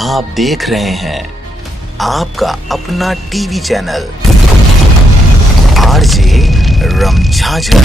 आप देख रहे हैं आपका अपना टीवी चैनल आरजे रमझाझर।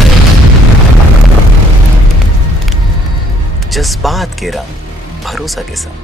जज्बात के रंग, भरोसा के संग।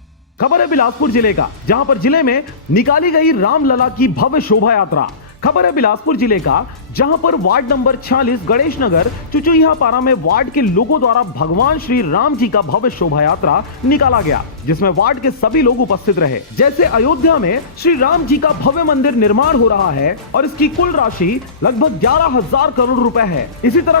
खबर है बिलासपुर जिले का, जहां पर जिले में निकाली गई रामलला की भव्य शोभा यात्रा। खबर है बिलासपुर जिले का, जहां पर वार्ड नंबर 46 गणेश नगर चुचुहिया पारा में वार्ड के लोगों द्वारा भगवान श्री राम जी का भव्य शोभा यात्रा निकाला गया, जिसमें वार्ड के सभी लोग उपस्थित रहे। जैसे अयोध्या में श्री राम जी का भव्य मंदिर निर्माण हो रहा है और इसकी कुल राशि लगभग 11,000 करोड़ रुपए है। इसी तरह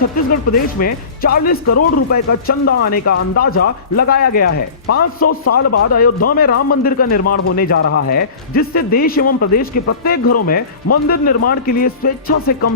छत्तीसगढ़ प्रदेश में 40 करोड़ रुपए का चंदा आने का अंदाजा लगाया गया है। 500 साल बाद अयोध्या में राम मंदिर का निर्माण होने जा रहा है, जिससे देश एवं प्रदेश के प्रत्येक घरों में मंदिर निर्माण के लिए स्वेच्छा से कम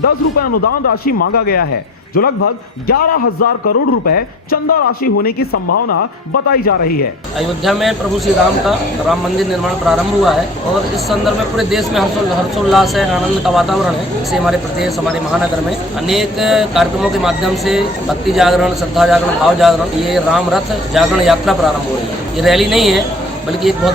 10 रुपए अनुदान राशि मांगा गया है, जो लगभग 11,000 करोड़ रुपए चंदा राशि होने की संभावना बताई जा रही है। अयोध्या में प्रभु श्री राम का राम मंदिर निर्माण प्रारंभ हुआ है और इस संदर्भ में पूरे देश में हर्षोल्लास है, आनंद का वातावरण है। इसे हमारे प्रदेश, हमारे महानगर में अनेक कार्यक्रमों के माध्यम से भक्ति जागरण, श्रद्धा जागरण, भाव जागरण, ये राम रथ जागरण यात्रा प्रारंभ हो रही है। ये रैली नहीं है, बल्कि एक बहुत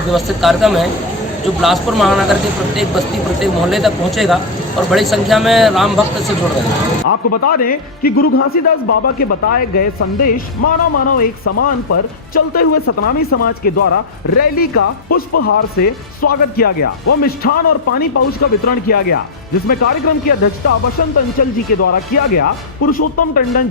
व्यवस्थित कार्यक्रम है जो बिलासपुर महानगर के प्रत्येक बस्ती, प्रत्येक मोहल्ले तक पहुंचेगा और बड़ी संख्या में राम भक्त से जुड़ रहे हैं। आपको बता दें कि गुरु घासीदास बाबा के बताए गए संदेश मानव मानव एक समान पर चलते हुए सतनामी समाज के द्वारा रैली का पुष्पहार से स्वागत किया गया व मिष्ठान और पानी पाउच का वितरण किया गया, जिसमें कार्यक्रम की अध्यक्षता बसंत अंचल जी के द्वारा किया गया। पुरुषोत्तम टंडन,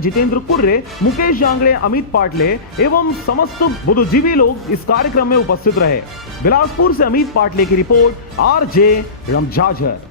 जितेंद्र कुर्रे, मुकेश जांगड़े, अमित पाटले एवं समस्त बुद्धिजीवी लोग इस कार्यक्रम में उपस्थित रहे। बिलासपुर से अमित पाटले की रिपोर्ट, आरजे रमझाझर।